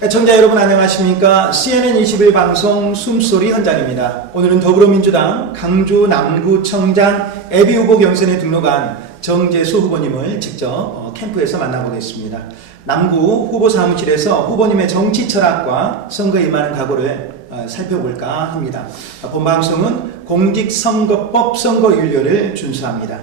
애청자 여러분 안녕하십니까? CNN21 방송 숨소리 현장입니다. 오늘은 더불어민주당 강주 남구청장 예비후보 경선에 등록한 정재수 후보님을 직접 캠프에서 만나보겠습니다. 남구 후보사무실에서 후보님의 정치 철학과 선거에 임하는 각오를 살펴볼까 합니다. 본방송은 공직선거법 선거윤리를 준수합니다.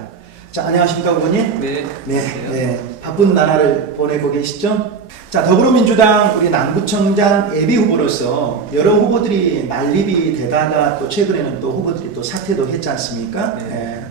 자, 안녕하십니까 후보님? 네. 바쁜 나날을 보내고 계시죠? 자, 더불어민주당 우리 남구청장 예비후보로서 여러 후보들이 난립이 되다가 또 최근에는 또 후보들이 또 사퇴도 했지 않습니까?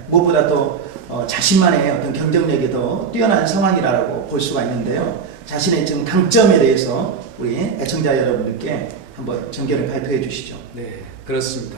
무엇보다 또 자신만의 어떤 경쟁력이 더 뛰어난 상황이라고 볼 수가 있는데요. 자신의 지금 강점에 대해서 우리 애청자 여러분들께 한번 정견을 발표해 주시죠. 네, 그렇습니다.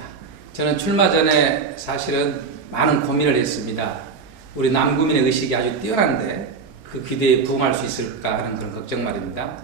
저는 출마 전에 사실은 많은 고민을 했습니다. 우리 남구민의 의식이 아주 뛰어난데 그 기대에 부응할 수 있을까 하는 그런 걱정 말입니다.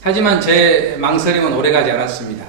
하지만 제 망설임은 오래가지 않았습니다.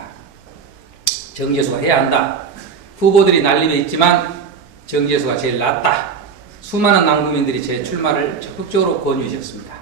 정재수가 해야 한다. 후보들이 난립에 있지만 정재수가 제일 낫다. 수많은 남구민들이 제 출마를 적극적으로 권유하셨습니다.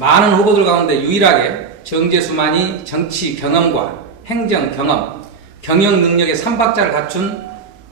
많은 후보들 가운데 유일하게 정재수만이 정치 경험과 행정 경험, 경영 능력의 삼박자를 갖춘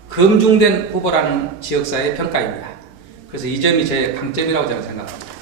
검증된 후보라는 지역사회의 평가입니다. 그래서 이 점이 제 강점이라고 저는 생각합니다.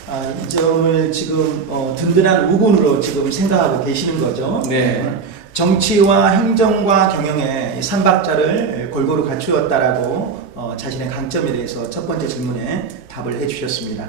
이 점을 지금 든든한 우군으로 지금 생각하고 계시는 거죠. 네. 정치와 행정과 경영의 삼박자를 골고루 갖추었다라고 자신의 강점에 대해서 첫 번째 질문에 답을 해주셨습니다.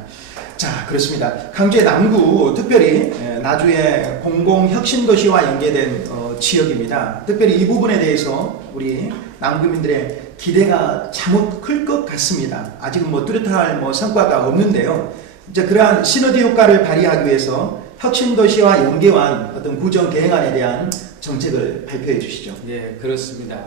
자, 그렇습니다. 강주의 남구, 특별히 나주의 공공혁신도시와 연계된 지역입니다. 특별히 이 부분에 대해서 우리 남구민들의 기대가 참으 클 것 같습니다. 아직은 뚜렷할 성과가 없는데요. 이제 그러한 시너지 효과를 발휘하기 위해서 혁신도시와 연계한 어떤 구정 계획안에 대한 정책을 발표해 주시죠. 네, 그렇습니다.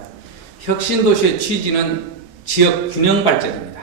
혁신도시의 취지는 지역 균형 발전입니다.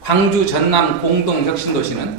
광주 전남 공동혁신도시는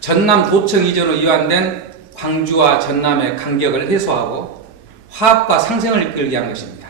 전남 도청 이전으로 이완된 광주와 전남의 간격을 해소하고 화합과 상생을 이끌기 위한 것입니다.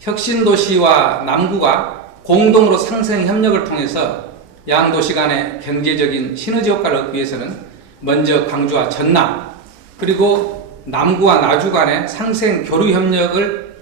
혁신도시와 남구가 공동으로 상생 협력을 통해서 양도시 간의 경제적인 시너지 효과를 얻기 위해서는 먼저 광주와 전남 그리고 남구와 나주 간의 상생 교류 협력을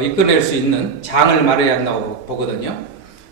이끌어낼 수 있는 장을 마련해야 한다고 보거든요.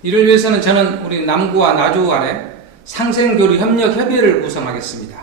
이를 위해서는 저는 우리 남구와 나주 간의 상생 교류 협력 협의회를 구성하겠습니다.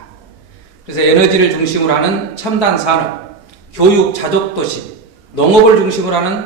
그래서 에너지를 중심으로 하는 첨단 산업, 교육 자족도시, 농업을 중심으로 하는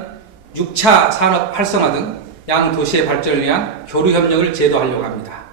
6차 산업 활성화 등 양 도시의 발전을 위한 교류 협력을 제도하려고 합니다.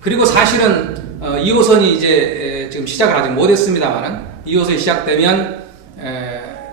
그리고 사실은 2호선이 이제 지금 시작을 아직 못했습니다만은 2호선이 시작되면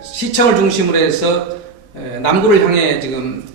시청을 중심으로 해서 남구를 향해 지금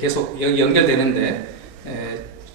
계속 연결되는데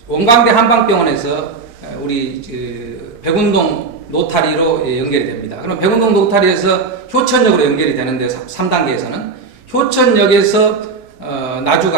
원광대 한방병원에서 우리 백운동 노타리로 연결이 됩니다. 그럼 백운동 노타리에서 효천역으로 연결이 되는데 3단계에서는 효천역에서 나주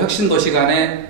혁신도시 간의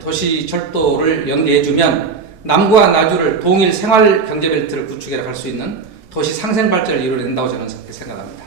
도시철도를 연계해주면 남구와 나주를 동일 생활경제벨트를 구축해 갈 수 있는 도시 상생발전을 이루어낸다고 저는 생각합니다.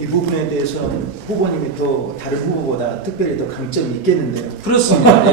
이 부분에 대해서는 후보님이 또 다른 후보보다 특별히 더 강점이 있겠는데요. 그렇습니다.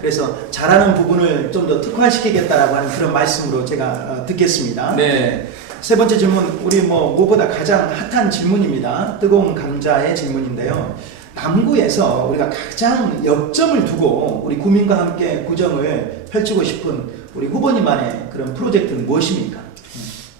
그래서 잘하는 부분을 좀 더 특화시키겠다라고 하는 그런 말씀으로 제가 듣겠습니다. 네. 세 번째 질문, 우리 무엇보다 가장 핫한 질문입니다. 뜨거운 감자의 질문인데요. 남구에서 우리가 가장 역점을 두고 우리 국민과 함께 구정을 펼치고 싶은 우리 후보님만의 그런 프로젝트는 무엇입니까?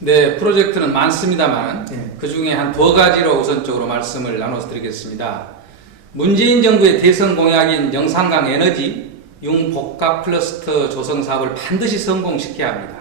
네, 프로젝트는 많습니다만 그 중에 한 2가지로 우선적으로 말씀을 나눠서 드리겠습니다. 문재인 정부의 대선 공약인 영산강 에너지 융복합 클러스터 조성 사업을 반드시 성공시켜야 합니다.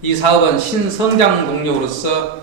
이 사업은 신성장 동력으로서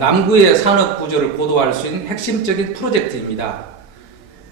남구의 산업 구조를 고도화할 수 있는 핵심적인 프로젝트입니다.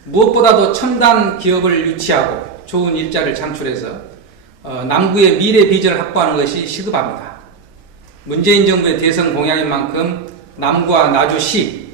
무엇보다도 첨단 기업을 유치하고 좋은 일자리를 창출해서 남구의 미래 비전을 확보하는 것이 시급합니다. 문재인 정부의 대선 공약인 만큼 남구와 나주시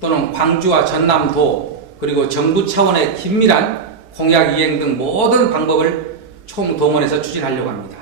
또는 광주와 전남도 그리고 정부 차원의 긴밀한 공약 이행 등 모든 방법을 총동원해서 추진하려고 합니다.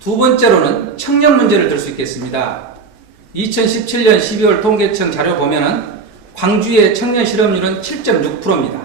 두 번째로는 청년 문제를 들 수 있겠습니다. 2017년 12월 통계청 자료 보면은 광주의 청년 실업률은 7.6%입니다.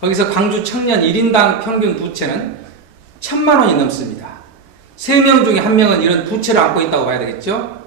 거기서 광주 청년 1인당 평균 부채는 1,000만 원이 넘습니다. 3명 중에 1명은 이런 부채를 안고 있다고 봐야 되겠죠.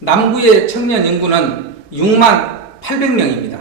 남구의 청년 인구는 6만 800명입니다.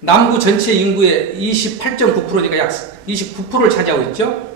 남구 전체 인구의 28.9%니까 약 29%를 차지하고 있죠.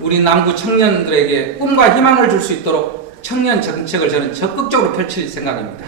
우리 남구 청년들에게 꿈과 희망을 줄 수 있도록 청년 정책을 저는 적극적으로 펼칠 생각입니다.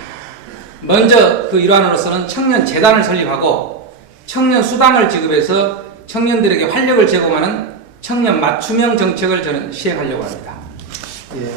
먼저 그 일환으로서는 청년 재단을 설립하고 청년 수당을 지급해서 청년들에게 활력을 제공하는 청년 맞춤형 정책을 저는 시행하려고 합니다. 예,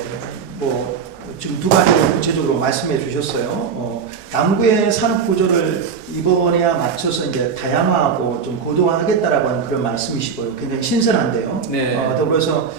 뭐 지금 두 가지를 구체적으로 말씀해 주셨어요. 남구의 산업 구조를 이번에야 맞춰서 이제 다양화하고 좀 고도화하겠다라고 하는 그런 말씀이시고요. 굉장히 신선한데요. 네. 더불어서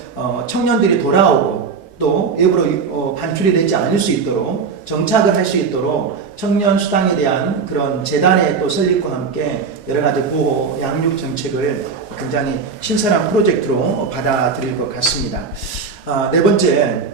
청년들이 돌아오고 또 일부러 반출이 되지 않을 수 있도록 정착을 할 수 있도록 청년 수당에 대한 그런 재단의 또 설립과 함께 여러 가지 보호 양육 정책을 굉장히 신선한 프로젝트로 받아들일 것 같습니다. 네 번째,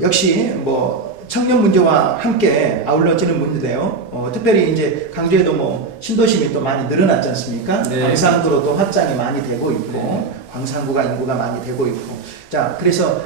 역시 뭐 청년 문제와 함께 아울러지는 문제인데요. 특별히 이제 강주에도 뭐 신도심이 또 많이 늘어났지 않습니까? 네. 광산구로도 확장이 많이 되고 있고, 네. 광산구가 인구가 많이 되고 있고. 자, 그래서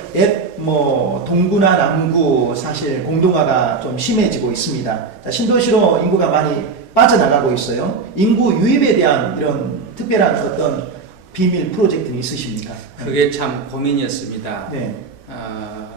뭐 동구나 남구 사실 공동화가 좀 심해지고 있습니다. 자, 신도시로 인구가 많이 빠져나가고 있어요. 인구 유입에 대한 이런 특별한 어떤 비밀 프로젝트는 있으십니까? 그게 참 고민이었습니다. 네.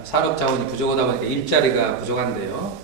산업 자원이 부족하다 보니까 일자리가 부족한데요.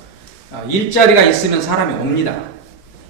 일자리가 있으면 사람이 옵니다.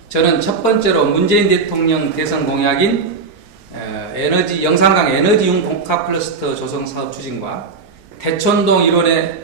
저는 첫 번째로 문재인 대통령 대선 공약인 영산강 에너지융 복합 클러스터 조성 사업 추진과 대촌동 일원의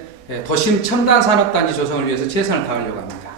도심 첨단 산업단지 조성을 위해서 최선을 다하려고 합니다.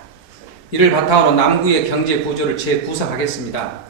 이를 바탕으로 남구의 경제 구조를 재구성하겠습니다.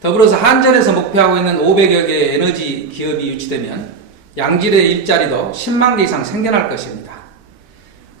더불어서 한전에서 목표하고 있는 500여 개의 에너지 기업이 유치되면 양질의 일자리도 10만 개 이상 생겨날 것입니다.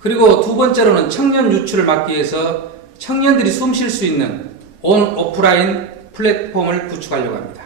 그리고 두 번째로는 청년 유출을 막기 위해서 청년들이 숨 쉴 수 있는 온 오프라인 플랫폼을 구축하려고 합니다.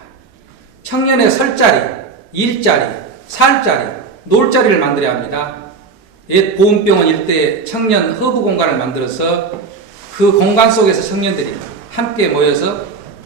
청년의 설 자리, 일자리, 살 자리, 놀 자리를 만들어야 합니다. 옛 보훈병원 일대에 청년 허브 공간을 만들어서 그 공간 속에서 청년들이 함께 모여서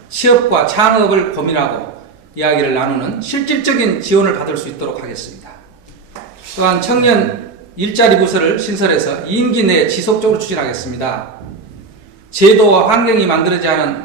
취업과 창업을 고민하고 이야기를 나누는 실질적인 지원을 받을 수 있도록 하겠습니다. 또한 청년 일자리 부서를 신설해서 2임기 내에 지속적으로 추진하겠습니다. 제도와 환경이 만들어져야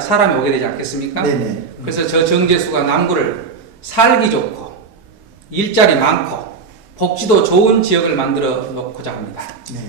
사람이 오게 되지 않겠습니까? 네네. 그래서 저 정재수가 남구를 살기 좋고 일자리 많고 복지도 좋은 지역을 만들어 놓고자 합니다. 네.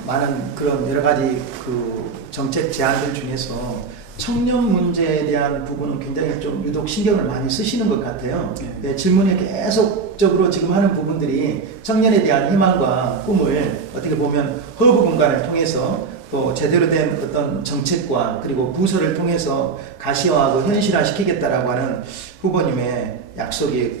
많은 그런 여러 가지 그 정책 제안들 중에서 청년 문제에 대한 부분은 굉장히 좀 유독 신경을 많이 쓰시는 것 같아요. 네, 질문에 계속적으로 지금 하는 부분들이 청년에 대한 희망과 꿈을 어떻게 보면 허브 공간을 통해서 또 제대로 된 어떤 정책과 그리고 부서를 통해서 가시화하고 현실화시키겠다라고 하는 후보님의 약속이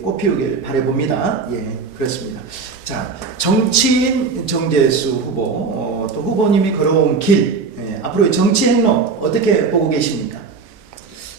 꽃피우길 바라봅니다. 예, 그렇습니다. 자, 정치인 정재수 후보, 또 후보님이 걸어온 길, 앞으로의 정치 행로 어떻게 보고 계십니까?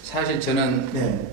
사실 저는 네.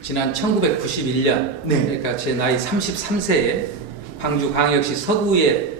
지난 1991년 네. 그러니까 제 나이 33세에 광주광역시 서구에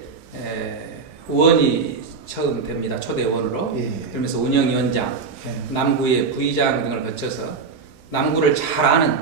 의원이 처음 됩니다. 초대 의원으로. 예. 그러면서 운영위원장, 남구의 부의장 등을 거쳐서 남구를 잘 아는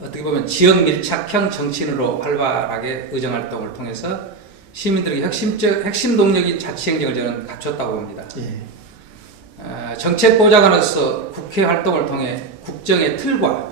어떻게 보면 지역 밀착형 정치인으로 활발하게 의정활동을 통해서 시민들에게 핵심 동력인 자치행정을 저는 갖췄다고 봅니다. 예. 정책보좌관으로서 국회 활동을 통해 국정의 틀과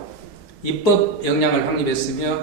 입법 역량을 확립했으며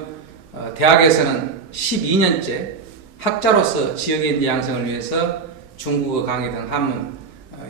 대학에서는 12년째 학자로서 지역인지 양성을 위해서 중국어 강의 등 한문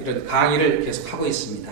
이런 강의를 계속하고 있습니다.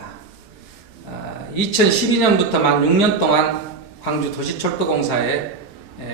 2012년부터 만 6년 동안 광주 도시철도공사의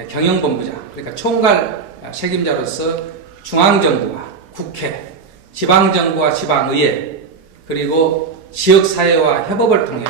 경영본부장, 그러니까 총괄 책임자로서 중앙정부와 국회, 지방정부와 지방의회, 그리고 지역사회와 협업을 통해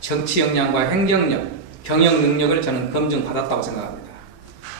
정치 역량과 행정력, 경영 능력을 저는 검증받았다고 생각합니다.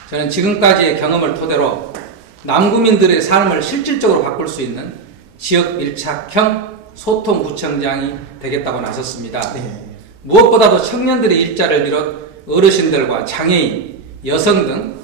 저는 지금까지의 경험을 토대로 남구민들의 삶을 실질적으로 바꿀 수 있는 지역 밀착형 소통구청장이 되겠다고 나섰습니다. 네. 무엇보다도 청년들의 일자리를 비롯 어르신들과 장애인, 여성 등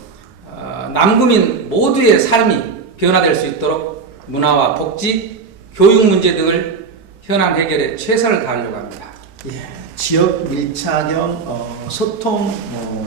남구민 모두의 삶이 변화될 수 있도록 문화와 복지, 교육 문제 등을 현안 해결에 최선을 다하려고 합니다. 예. 지역 밀착형 소통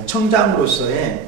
청장으로서의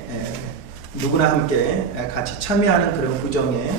누구나 함께 같이 참여하는 그런 구정의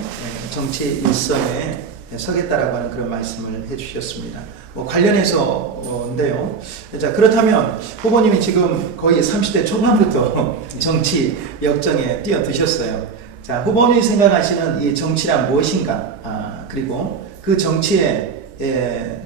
정치 일선에 서겠다라고 하는 그런 말씀을 해주셨습니다. 관련해서인데요. 자, 그렇다면 후보님이 지금 거의 30대 초반부터 정치 역정에 뛰어드셨어요. 자, 후보님이 생각하시는 이 정치란 무엇인가? 그리고 그 정치에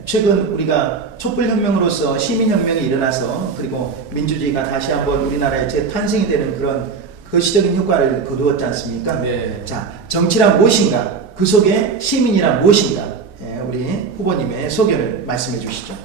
최근 우리가 촛불혁명으로서 시민혁명이 일어나서 그리고 민주주의가 다시 한번 우리나라에 재탄생이 되는 그런 거시적인 효과를 거두었지 않습니까? 네. 자, 정치란 무엇인가? 그 속에 시민이란 무엇인가? 우리 후보님의 소견을 말씀해 주시죠.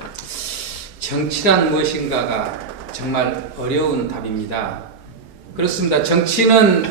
정치란 무엇인가가 정말 어려운 답입니다. 그렇습니다. 정치는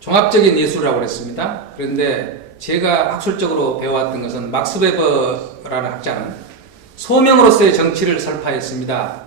종합적인 예술이라고 그랬습니다. 그런데 제가 학술적으로 배워왔던 것은 막스 베버라는 학자는 소명으로서의 정치를 설파했습니다.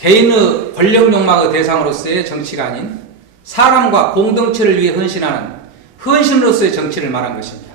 개인의 권력 욕망의 대상으로서의 정치가 아닌 사람과 공동체를 위해 헌신하는 헌신으로서의 정치를 말한 것입니다.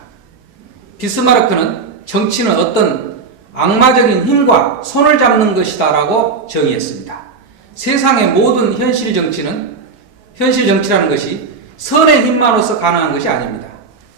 비스마르크는 정치는 어떤 악마적인 힘과 손을 잡는 것이다 라고 정의했습니다. 세상의 모든 현실 정치라는 것이 선의 힘만으로서 가능한 것이 아닙니다.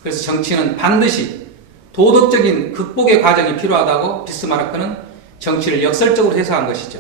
그래서 정치는 반드시 도덕적인 극복의 과정이 필요하다고 비스마르크는 정치를 역설적으로 해석한 것이죠.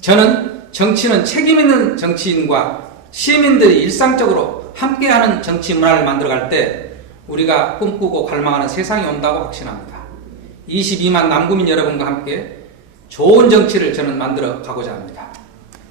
저는 정치는 책임 있는 정치인과 시민들이 일상적으로 함께하는 정치 문화를 만들어갈 때 우리가 꿈꾸고 갈망하는 세상이 온다고 확신합니다. 22만 남구민 여러분과 함께 좋은 정치를 저는 만들어 가고자 합니다.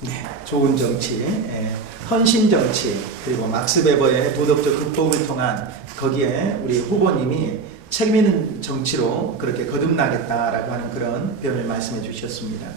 네, 좋은 정치, 헌신 정치, 그리고 막스 베버의 도덕적 극복을 통한 거기에 우리 후보님이 책임 있는 정치로 그렇게 거듭나겠다라고 하는 그런 표현을 말씀해 주셨습니다.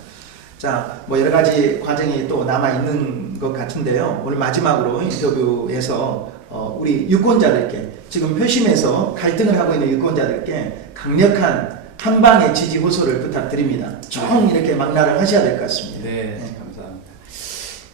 자, 여러 가지 과정이 또 남아 있는 것 같은데요. 오늘 마지막으로 인터뷰에서 우리 유권자들께 지금 표심에서 갈등을 하고 있는 유권자들께 강력한 한방의 지지 호소를 부탁드립니다. 총 이렇게 막나를 하셔야 될 것 같습니다. 네, 감사합니다.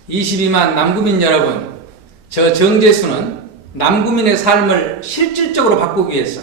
22만 남구민 여러분, 저 정재수는 남구민의 삶을 실질적으로 바꾸기 위해서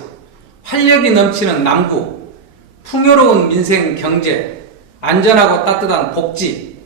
활력이 넘치는 남구, 풍요로운 민생 경제, 안전하고 따뜻한 복지,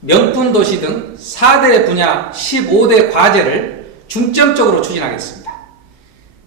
명품 도시 등 4대 분야 15대 과제를 중점적으로 추진하겠습니다.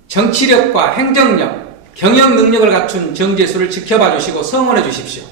정치력과 행정력, 경영 능력을 갖춘 정재수를 지켜봐 주시고 성원해 주십시오.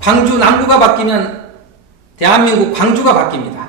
광주 남구가 바뀌면 대한민국 광주가 바뀝니다.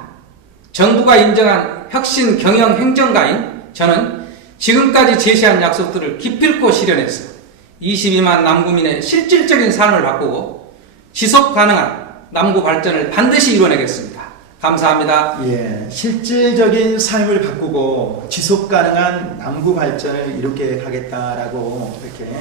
정부가 인정한 혁신 경영 행정가인 저는 지금까지 제시한 약속들을 기필코 실현해서 22만 남구민의 실질적인 삶을 바꾸고 지속 가능한 남구 발전을 반드시 이뤄내겠습니다. 감사합니다. 예, 실질적인 삶을 바꾸고 지속 가능한 남구 발전을 이렇게 가겠다라고 이렇게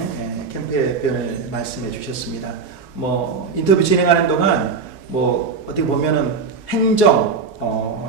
캠프의 표현을 말씀해 주셨습니다. 인터뷰 진행하는 동안 어떻게 보면은 행정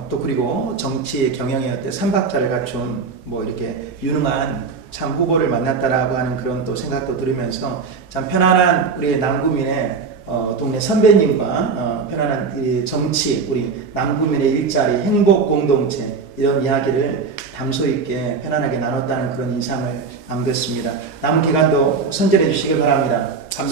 또 그리고 정치의 경영의 어떤 삼박자를 갖춘 이렇게 유능한 참 후보를 만났다라고 하는 그런 또 생각도 들으면서 참 편안한 우리 남구민의 동네 선배님과 편안한 이 정치, 우리 남구민의 일자리, 행복 공동체 이런 이야기를 담소 있게 편안하게 나눴다는 그런 인상을 남겼습니다. 남은 기간도 선전해 주시길 바랍니다. 감사합니다.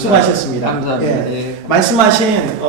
수고하셨습니다. 감사합니다. 예. 예. 말씀하신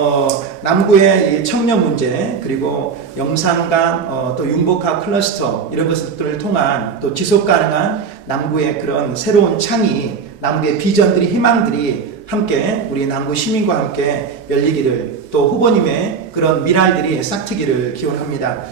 남구의 이 청년 문제 그리고 영산강 또 융복합 클러스터 이런 것들을 통한 또 지속 가능한 남구의 그런 새로운 창이 남구의 비전들이 희망들이 함께 우리 남구 시민과 함께 열리기를 또 후보님의 그런 미랄들이 싹트기를 기원합니다.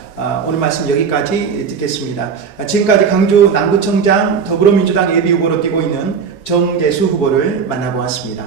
오늘 말씀 여기까지 듣겠습니다. 지금까지 강주 남구청장 더불어민주당 예비후보로 뛰고 있는 정재수 후보를 만나보았습니다.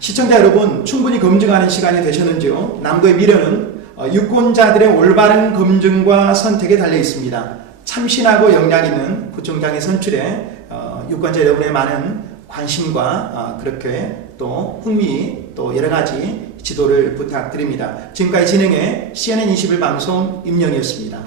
시청자 여러분, 충분히 검증하는 시간이 되셨는지요? 남구의 미래는 유권자들의 올바른 검증과 선택에 달려 있습니다. 참신하고 역량 있는 구청장의 선출에 유권자 여러분의 많은 관심과 그렇게 또 흥미 또 여러 가지 지도를 부탁드립니다. 지금까지 진행의 CNN21 방송 임영이었습니다.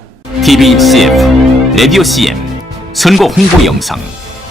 TV CM, 라디오 CM, 선거 홍보 영상,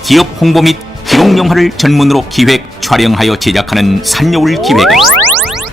기업 홍보 및 기록 영화를 전문으로 기획, 촬영하여 제작하는 산여울 기획은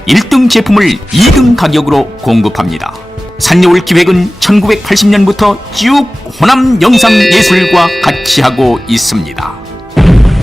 1등 제품을 2등 가격으로 공급합니다. 산여울 기획은 1980년부터 쭉 호남 영상 예술과 같이 하고 있습니다.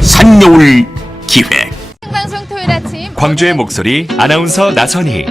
산여울 기획. 방송 토요일 아침 광주의 목소리 아나운서 나선희,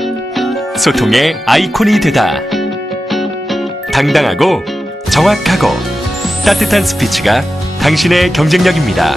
소통의 아이콘이 되다. 당당하고 정확하고 따뜻한 스피치가 당신의 경쟁력입니다.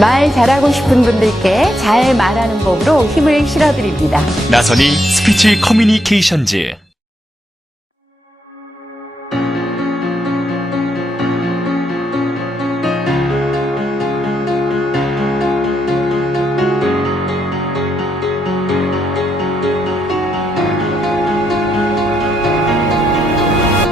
말 잘하고 싶은 분들께 잘 말하는 법으로 힘을 실어드립니다. 나선이 스피치 커뮤니케이션즈.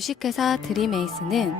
주식회사 드림에이스는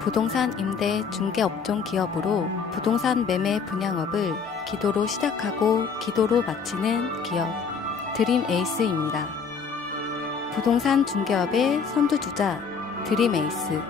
부동산 임대 중개업종 기업으로 부동산 매매 분양업을 기도로 시작하고 기도로 마치는 기업 드림에이스입니다. 부동산 중개업의 선두주자 드림에이스.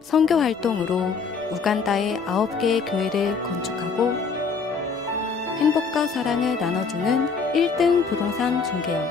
선교 활동으로 우간다의 9개의 교회를 건축하고 행복과 사랑을 나눠주는 1등 부동산 중개업.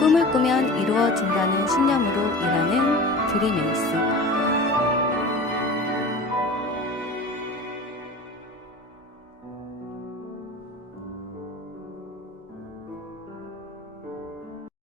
꿈을 꾸면 이루어진다는 신념으로 일하는 드림에이스.